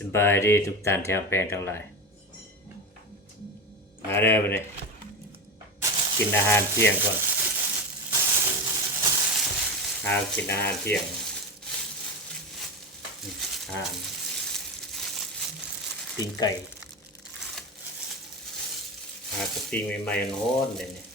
สบายดีทุกท่านที่แปลงทั้งหลายมาเด้อไปเลยกินอาหารเที่ยงก่อนกินอาหารเที่ยงอาหารปิ้งไก่กระปิ้งใหม่ๆร้อนเลยเนี่ย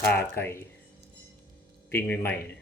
ขาไก่ปิ้งใหม่ๆเนี่ย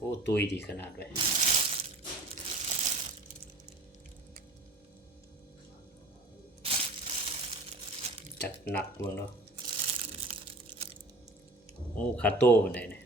โอ้ตุยดีขนาดเลยจัดหนักมึงเนาะโอ้คาโต้มันได้เนี่ย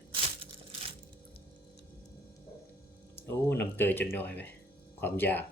โอ้น้ำเตยจนย่อยไปความยาก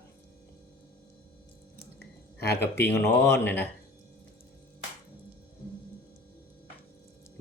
กระปิ้งนอนเนี่ยนะ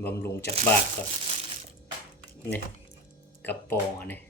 บำรุงจากบาทก่อนนี่กับปองอันนี้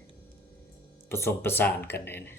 ผสมประสานกันเลยนะ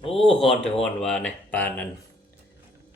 โอ้ฮอนแต่ฮอนว่าเนี่ยปานนั้น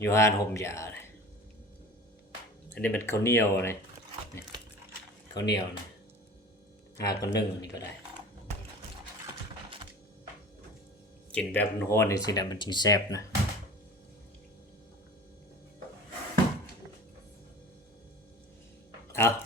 อยู่ห้านห่มยาเนี่ยอันนี้เป็นข้าวเหนียวเลยข้าวเหนียวนะก็นึ่งอันนี้ก็ได้กินแบบร้อนนี่สินะมันจริงแซ่บนะ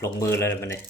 ลงมือเลยมันเนี่ย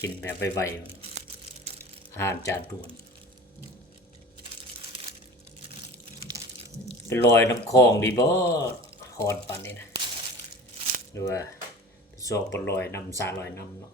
กินแบบไวๆอาหารจานด่วนเป็นรอยน้ำคลองดีบ่ฮอนปานนี้นะหรือว่าสวกเป็นรอยน้ำสาลอยน้ำเนาะ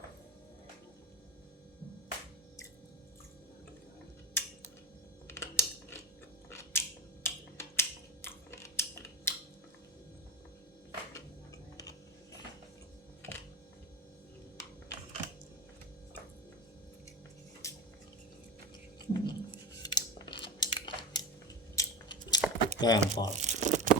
แกงปอด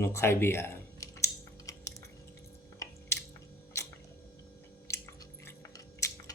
นกไข่เบียร์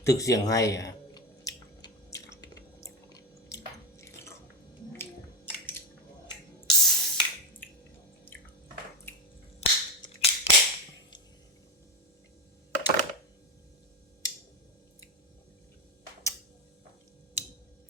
ตึกเสียงให้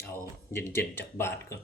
เอาเย็นๆจากบาทก่อน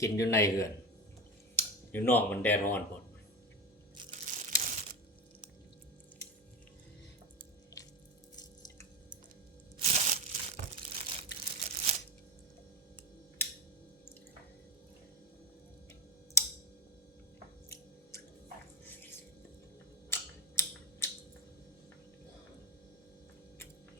กินอยู่ในเหือนอยู่นอกมันแดดร้อนหมด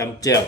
ตำเจียว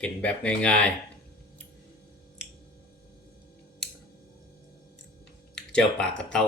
กินแบบง่ายๆเจียวปลากระเต้า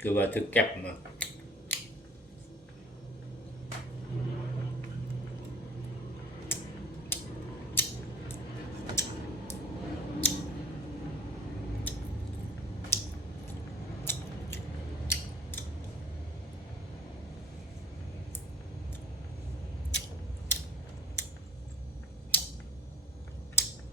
คือว่าถึกแก็บมา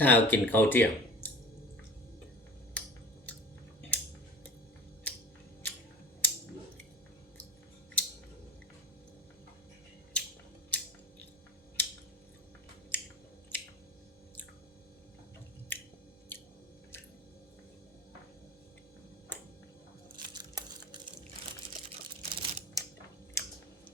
ถ้าเอากินข้าวเที่ยง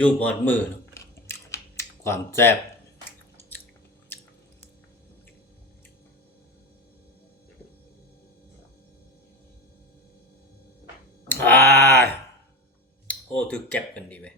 อยู่บอดมือเนาะความแซ่บอ่าโอ้ถือเก็บกันดีเว้ย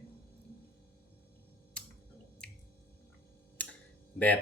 แบบ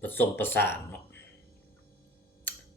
ผสมประสานเนาะ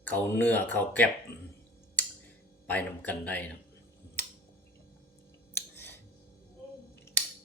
เขาเนื้อเขาแก็บไปนำกันได้เนาะ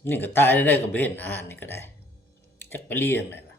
นี่ก็ตายได้ก็ไปเห็นอาหารนี่ก็ได้จักไปเลี้ยงได้ปะ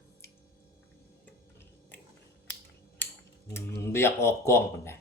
ไม่อยากออกกล้องคนใด